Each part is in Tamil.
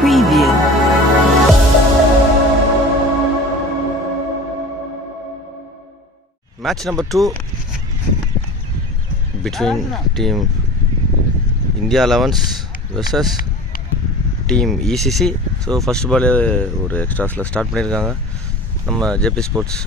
Preview. Match number 2 between team India 11s versus team ECC. So first ball ஒரு எக்ஸ்ட்ராஸில் ஸ்டார்ட் பண்ணியிருக்காங்க. நம்ம ஜேபி ஸ்போர்ட்ஸ்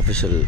அஃபிஷியல்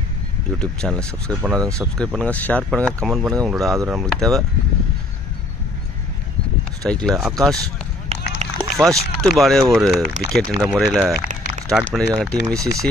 யூடியூப் சேனலை சப்ஸ்கிரைப் பண்ணாதவங்க சப்ஸ்கிரைப் பண்ணுங்கள், ஷேர் பண்ணுங்கள், கமெண்ட் பண்ணுங்கள். உங்களோட ஆதரவு நம்மளுக்கு தேவை. ஸ்ட்ரைக்கில் ஆகாஷ் ஃபர்ஸ்ட்டு பாலே ஒரு விக்கெட் என்ற முறையில் ஸ்டார்ட் பண்ணியிருக்காங்க team ECC.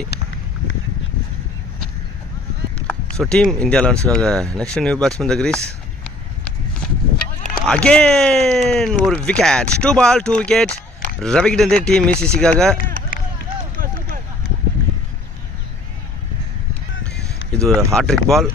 So team India 11ஸ்க்காக next new batsman the crease. Again ஒரு விக்கெட், 2 பால் 2 விக்கெட் ரவிக்கிட்டே டீம் ECCக்காக. இது ஒரு ஹாட்ரிக் பால்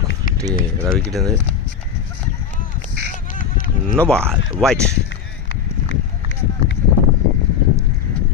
ரவிக்கிட்டே. No ball wide.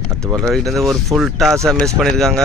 அடுத்த பால் ரவிக்கிட்டே ஒரு ஃபுல் டாஸை மிஸ் பண்ணியிருக்காங்க.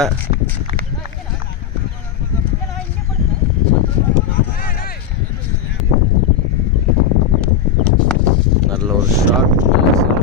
நல்ல ஒரு ஷாட்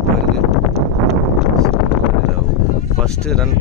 போயிருக்கு. ஃபஸ்ட்டு ரன்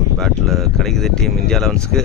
ஒரு பேட்டில் கிடைக்குது டீம் இந்தியா 11ஸ்க்கு.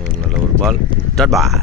ஒரு நல்ல ஒரு பால், டாட் பால்.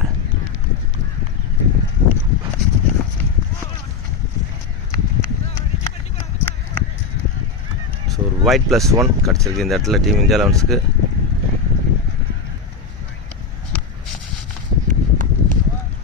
ஸோ ஒரு ஒயிட் +1 கிடச்சிருக்கு இந்த இடத்துல டீம் இந்தியா 11ஸ்க்கு.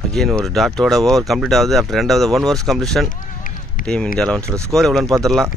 அகெயின் ஒரு டாட்டோட ஓவர் கம்ப்ளீட் ஆகுது. ஆஃப்டர் ரெண்டாவது 1 overs கம்ப்ளீஷன். டீம் இந்தியா 11ஸோட ஸ்கோர் எவ்வளோன்னு பார்த்துடலாம்.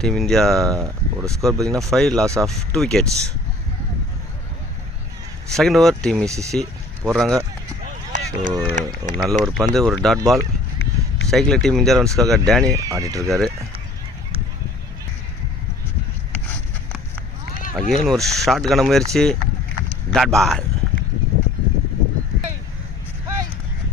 டீம் இந்தியாவோட ஸ்கோர் பார்த்திங்கன்னா 5 loss of 2 wickets. Second over team ECC போடுறாங்க. ஸோ ஒரு நல்ல ஒரு பந்து, ஒரு டாட் பால். சைக்கிளில் டீம் இந்தியா 11ஸ்க்காக டேனி ஆடிட்டுருக்காரு. அகெயின் ஒரு ஷாட்டுக்கான முயற்சி, டாட் பால்.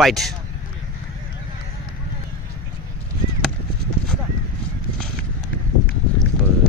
ஒயிட்.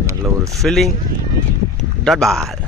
நல்ல ஒரு ஃபீல்டிங், டாட் பால்.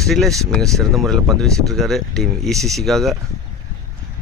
ஸ்ரீலேஷ் மிக சிறந்த முறையில் பந்து வீசிட்டு இருக்காரு டீம் ECCக்காக.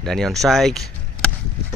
Danny on strike.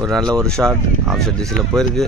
ஒரு நல்ல ஒரு ஷாட் ஆஃப் சைட் திசையில் போயிருக்கு.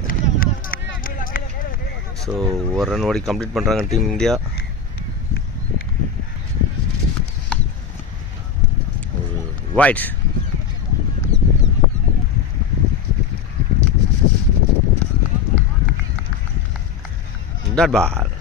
ஸோ ஒரு ரன் ஓடி கம்ப்ளீட் பண்ணுறாங்க டீம் இந்தியா. ஒரு ஒயிட். Dot ball.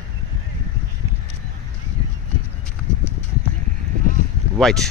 ஒயிட்.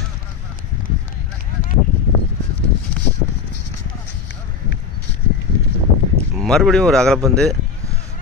மறுபடியும் ஒரு அகலப்பந்து.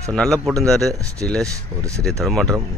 ஸோ நல்லா போட்டிருந்தார் ஸ்ரீலேஷ். ஒரு சிறிய தடுமாற்றம்.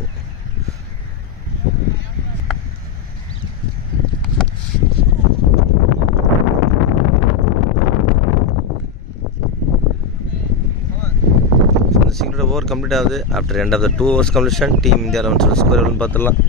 சிங்கிளோட ஓவர் கம்ப்ளீட் ஆகுது. After end of the 2 overs completion. Team India 11ஸோட ஸ்கோர் எவ்வளோன்னு பார்த்துடலாம்.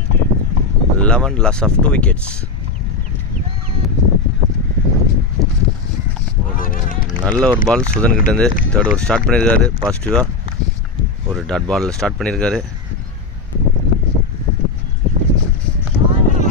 11 loss of 2 wickets. நல்ல ஒரு பால் சுதன் கிட்டேருந்து தேர்ட் ஓவர் ஸ்டார்ட் பண்ணியிருக்காரு. பாசிட்டிவாக ஒரு டாட் பாலில் ஸ்டார்ட் பண்ணியிருக்காரு.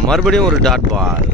மறுபடியும் ஒரு டாட் பால்.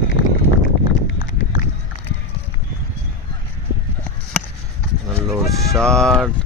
நல்ல ஒரு ஷாட்.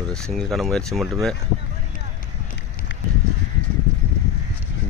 ஒரு சிங்கிளுக்கான முயற்சி மட்டுமே.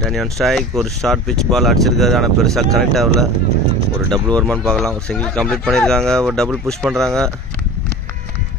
Danny on strike. ஒரு ஷார்ட் பிச் பால் அடிச்சிருக்காரு, ஆனால் பெருசாக கனெக்ட் ஆகல. ஒரு டபுள் ஓவர்மான்னு பார்க்கலாம். ஒரு சிங்கிள் கம்ப்ளீட் பண்ணியிருக்காங்க. ஒரு டபுள் புஷ் பண்ணுறாங்க.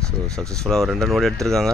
ஸோ சக்ஸஸ்ஃபுல்லாக ஒரு 2 run ஓடி எடுத்திருக்காங்க.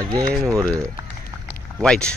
அகெயின் ஒரு ஒயிட்.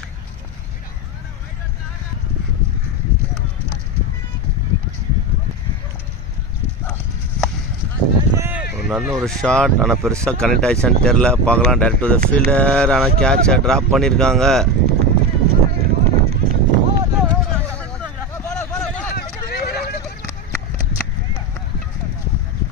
நல்ல ஒரு ஷாட், ஆனால் பெருசாக கனெக்ட் ஆயிடுச்சான்னு தெரில. பார்க்கலாம். டைரக்ட் டு த ஃபீல்டர், ஆனால் கேட்சை ட்ராப் பண்ணியிருக்காங்க.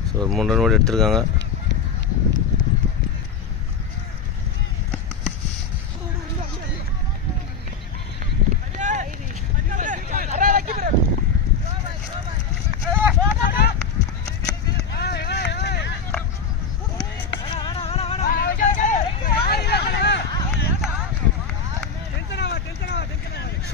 ஸோ ஒரு 3 run ஓடி எடுத்திருக்காங்க.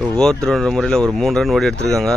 ஒவ்வொருத்தரோட முறையில் ஒரு 3 ரன் ஓடி எடுத்திருக்காங்க.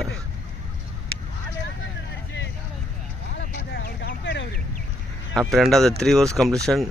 After end of the 3 overs completion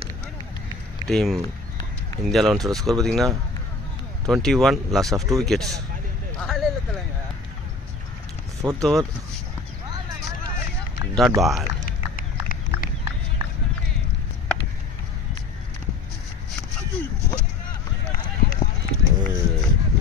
team India 11 score பார்த்தீங்கன்னா 21, loss of 2 wickets. 4th over dot ball.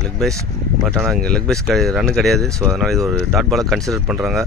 Leg byes, but ஆனால் இங்கே லெக் பைஸ் ரன்னு கிடையாது. ஸோ அதனால் இது ஒரு டாட் பாலை கன்சிடர் பண்ணுறாங்க.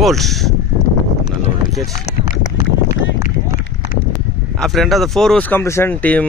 Bolts, நல்ல ஒரு wicket. After end of the 4 overs completion team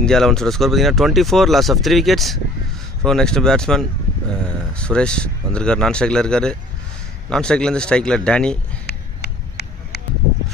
India 11 score பார்த்தீங்கன்னா 24, loss of 3 wickets. So next batsman Suresh வந்திருக்கார், நான் ஸ்ட்ரைக்கில் இருக்கார். நான் ஸ்ட்ரைக்லேருந்து ஸ்ட்ரைக்கில் டேனி.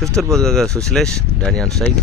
5th போதுக்காக சுசிலேஷ், டேனி ஆன் ஸ்ட்ரைக்.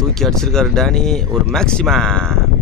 தூக்கி அடிச்சிருக்காரு டேனி, ஒரு மேக்ஸிமம்.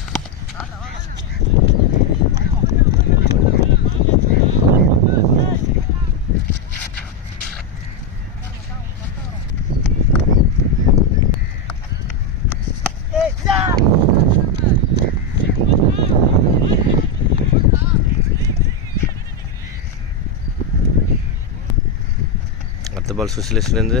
அடுத்த பால் சுசிலேஷ்லேருந்து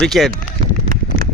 விக்கெட்,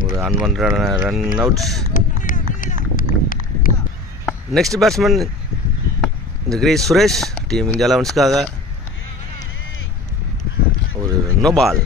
ஒரு unwanted run out. Next batsman இந்த கிரீஸ் சுரேஷ், டீம் இந்தியா 11க்காக ஒரு நோ பால்.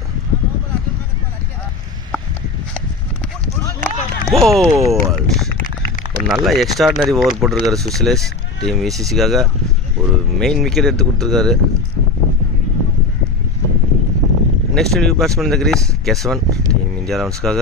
போல், ஒரு நல்ல எக்ஸ்ட்ராடினரி ஓவர் போட்டிருக்காரு சுசிலேஷ், டீம் விசிசிக்காக ஒரு மெயின் விக்கெட் எடுத்து கொடுத்துருக்காரு. நெக்ஸ்ட் நியூ பேட்ஸ்மேன் இந்த கிரீஸ் கேசவன், டீம் இந்தியா 11க்காக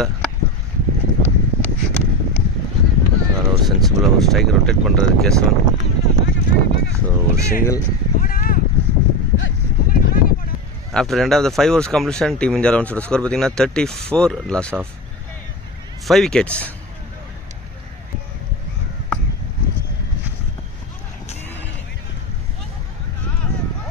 ஒரு சென்சிபிளாக ஒரு ஸ்ட்ரைக்கர் ரொட்டேட் பண்ணுறாரு கேசவன். ஸோ ஒரு single. After end of the 5 overs completion team India 11 score பார்த்தீங்கன்னா 34, லாஸ் ஆஃப் 5 wickets.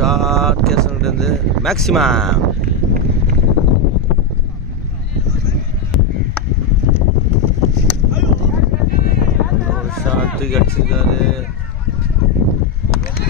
ஷார்ட் கேசவன்கிட்டருந்து மேக்ஸிமம். ஷார்ட் தூக்கி அடிச்சிருக்காரு,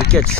wickets.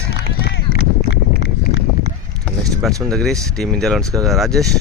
Next batsman the crease, team India 11க்காக ராஜேஷ்,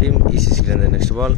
டீம் இசிசிலேருந்து நெக்ஸ்ட் பால்.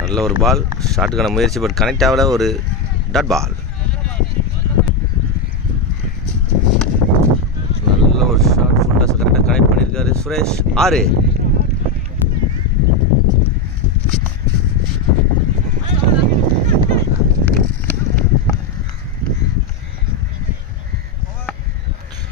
நல்ல ஒரு பால், ஷாட்டுக்கான முயற்சி, பட் கனெக்ட் ஆகல, ஒரு டாட் பால். நல்ல ஒரு ஷாட், ஃபுல் டாஸ் கரெக்டாக கனெக்ட் பண்ணியிருக்காரு சுரேஷ். 6.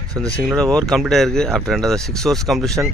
ஸோ இந்த சிங்கிளோட ஓவர் கம்ப்ளீட் ஆகிருக்கு. After end of the 6 overs completion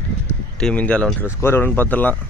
team India 11 score எவ்வளோன்னு பார்த்துடலாம்.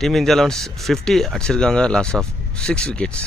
டீம் இந்தியா 11 50 அடிச்சிருக்காங்க, loss of 6 wickets.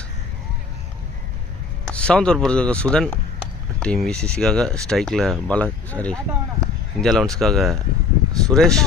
7th over போகிறதுக்காக சுதன், டீம் விசிசிக்காக ஸ்ட்ரைக்கில் இந்தியா 11க்காக சுரேஷ்.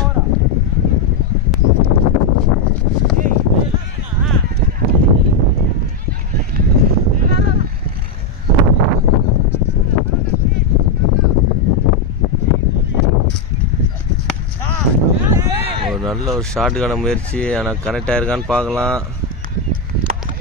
நல்ல ஒரு ஷாட்டுக்கான முயற்சி, ஆனால் கனெக்ட் ஆகிருக்கான்னு பார்க்கலாம்.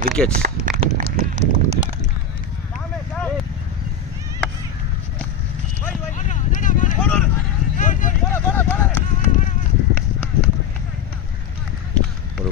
விக்கெட்ஸ்.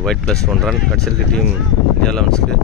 ஒயிட் ப்ளஸ் 1 ரன் கிடச்சிருக்கு டீம் இந்தியா 11க்கு.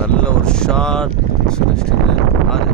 நல்ல ஒரு ஷாட் சுரேஷ்டேந்து 6.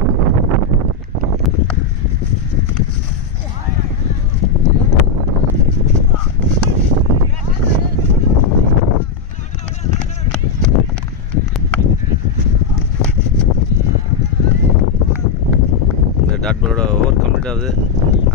டாட் பாலோட ஓவர் கம்ப்ளீட் ஆகுது.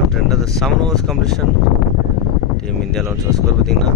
After end of the 7 overs completion team India 11 score பார்த்தீங்கன்னா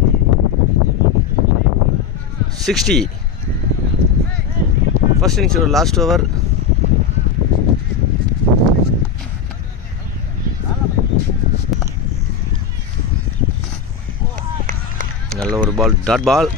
60. ஃபர்ஸ்ட் இன்னிங்ஸோட லாஸ்ட் ஓவர். நல்ல ஒரு பால், டாட் பால்.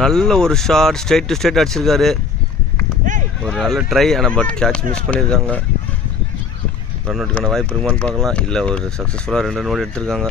நல்ல ஒரு ஷாட், ஸ்ட்ரைட் டு ஸ்ட்ரைட் அடிச்சிருக்காரு. ஒரு நல்ல ட்ரை, ஆனால் பட் கேட்ச் மிஸ் பண்ணியிருக்காங்க. ரன் அவுட்டுக்கான வாய்ப்பு இருக்குமான்னு பார்க்கலாம். இல்லை, ஒரு சக்ஸஸ்ஃபுல்லாக 2 run ஓடி எடுத்திருக்காங்க.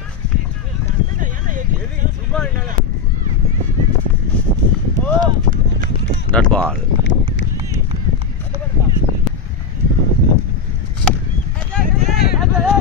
Dot ball.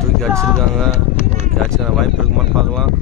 தூக்கி அடிச்சிருக்காங்க. ஒரு கேட்சுக்கான வாய்ப்பு இருக்குமான்னு பார்க்கலாம்.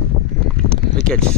Wicket.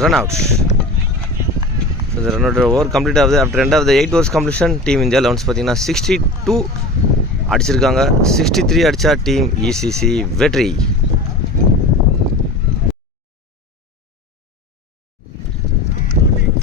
Run out. So the run out over complete ஆகுது. After end of the 8 overs completion team India 11 பார்த்தீங்கன்னா 62 அடிச்சிருக்காங்க. 63 அடிச்சா டீம் ECC வெற்றி.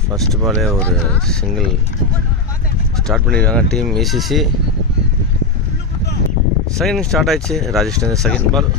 ஃபர்ஸ்ட் பாலே ஒரு சிங்கிள் ஸ்டார்ட் பண்ணியிருக்காங்க டீம் ECC. செகண்ட் ஸ்டார்ட் ஆயிடுச்சு. ராஜேஷ்டேந்து second ball.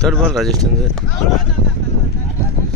Third ball Rajasthan.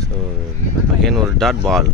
So again ஒரு dot ball.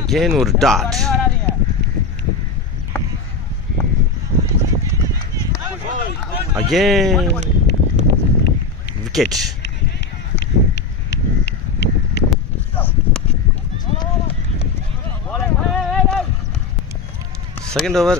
Again ஒரு dot. Again wicket. Second over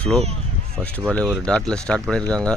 slow. First பாலே ஒரு டாட்டில் ஸ்டார்ட் பண்ணியிருக்காங்க.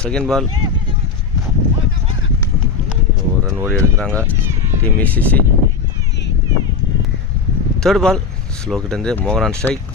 செகண்ட் பால் ஒரு ரன் ஓடி எடுக்கிறாங்க team ECC. Third ball slow கிட்டேருந்து மோகன் on strike.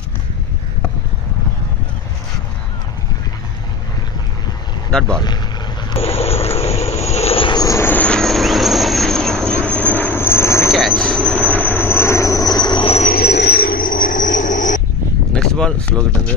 Dot ball. Wicket. Next ball slow கிட்டேருந்து.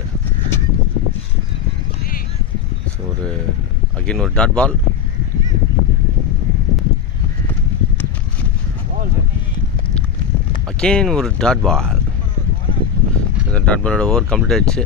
ஸோ ஒரு அகெயின் ஒரு டாட் பால். அகெயின் ஒரு டாட் பால். இந்த டாட் பாலோட ஓவர் கம்ப்ளீட் ஆயிடுச்சு.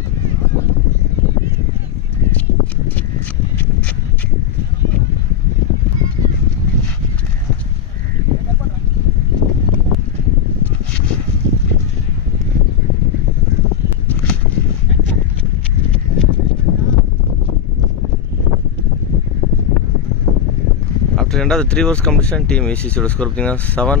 After end of the 3 overs completion, team ECC would score 7,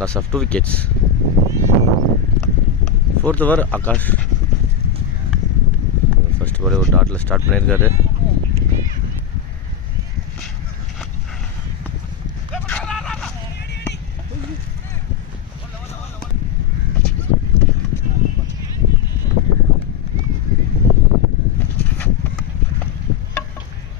loss of 2 wickets. Fourth over Akash. First ball ஒரு டாட்ல ஸ்டார்ட் பண்ணியிருக்காரு.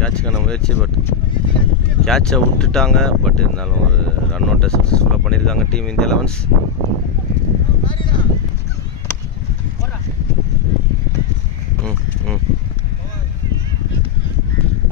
கேட்சுக்கான முயற்சி, பட் கேட்சை விட்டுட்டாங்க. பட் இருந்தாலும் ஒரு ரன் அவுட்டை சக்ஸஸ்ஃபுல்லாக பண்ணியிருக்காங்க team India 11.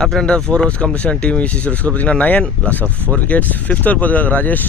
After end of 4 overs completion, team ECC score பார்த்தீங்கன்னா 9, loss of 4 wickets. Fifth over பார்த்துக்காக ராஜேஷ்.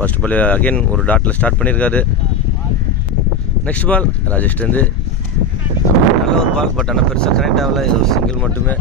ஃபர்ஸ்ட் பால் அகெயின் ஒரு டாட்டில் ஸ்டார்ட் பண்ணியிருக்காரு. நெக்ஸ்ட் பால் ராஜேஷ்டேருந்து நல்ல ஒரு பால், பட் ஆனால் பெருசாக கனெக்ட் ஆகலை. இது ஒரு சிங்கிள் மட்டுமே.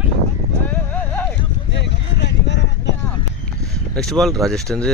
நெக்ஸ்ட் பால் ராஜேஷ்லேருந்து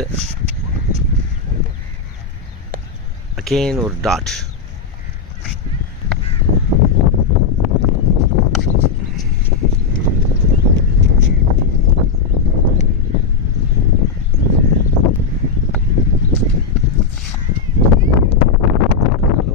அகெயின் ஒரு டாட்.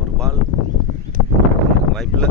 ஒரு பால் வாய்ப்பில்லை.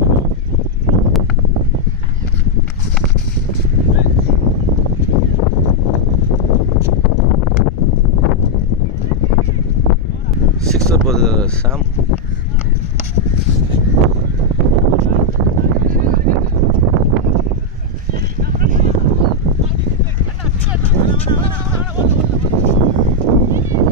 சிக்ஸர் போகுது சாம்.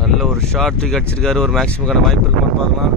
நல்ல ஒரு ஷார்ட் தூக்கி அடிச்சிருக்காரு. ஒரு மேக்ஸிமக்கான வாய்ப்பு இருக்குமான்னு பார்க்கலாம்.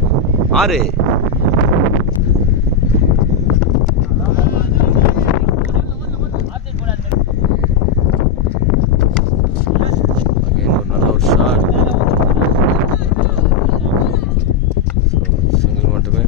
6. ஒரு நல்ல ஒரு ஷாட். சிங்கிள் மட்டுமே.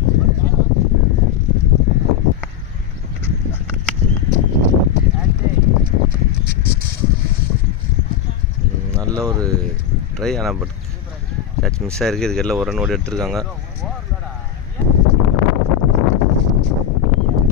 நல்ல ஒரு ட்ரை. ஆனால் பட் கேட்ச் மிஸ் ஆகிருக்கு. இதுக்கு எல்லாம் ஒரு ரன் ஓடி எடுத்துருக்காங்க.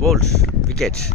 Bolts wickets.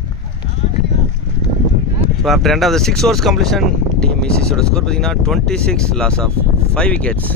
So after end of the 6 overs completion team இசிசியோட ஸ்கோர் பார்த்தீங்கன்னா 26, லாஸ் ஆஃப் 5 விக்கெட்ஸ்.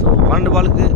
ஸோ 12 பாலுக்கு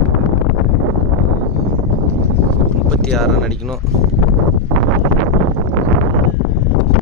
36 ரன் அடிக்கணும்.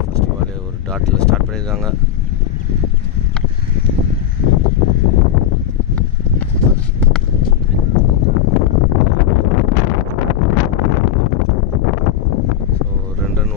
ஃபர்ஸ்ட் பால் ஒரு டாட்டில் ஸ்டார்ட் பண்ணியிருக்காங்க.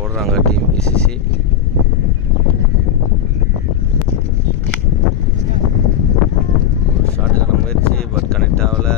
ஓடுறாங்க டீம் இசிசி. ஒரு ஷாட்டுக்கான முயற்சி பட் கனெக்ட் ஆகல.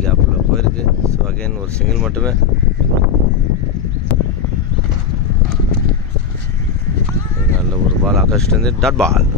கேப்பில் போயிருக்கு. ஸோ அகைன் ஒரு சிங்கிள் மட்டுமே. நல்ல ஒரு பால் ஆகாஷ்லேருந்து டாட் பால்.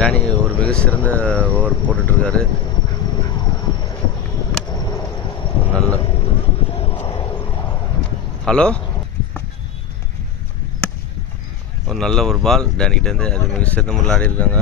டேனி ஒரு மிக சிறந்த ஓவர் போட்டுட்ருக்காரு. நல்ல ஹலோ ஒரு நல்ல ஒரு பால் டேனிக்கிட்டேருந்து. அது மிக சிறந்த முறையில் ஆடி இருக்காங்க.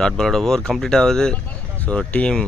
டாட் பாலோட ஓவர் கம்ப்ளீட் ஆகுது. ஸோ டீம்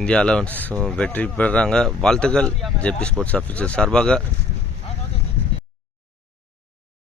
இந்தியா 11 வெற்றி பெறுறாங்க. வாழ்த்துக்கள் ஜேபி ஸ்போர்ட்ஸ் ஆஃபீஸர் சார்பாக.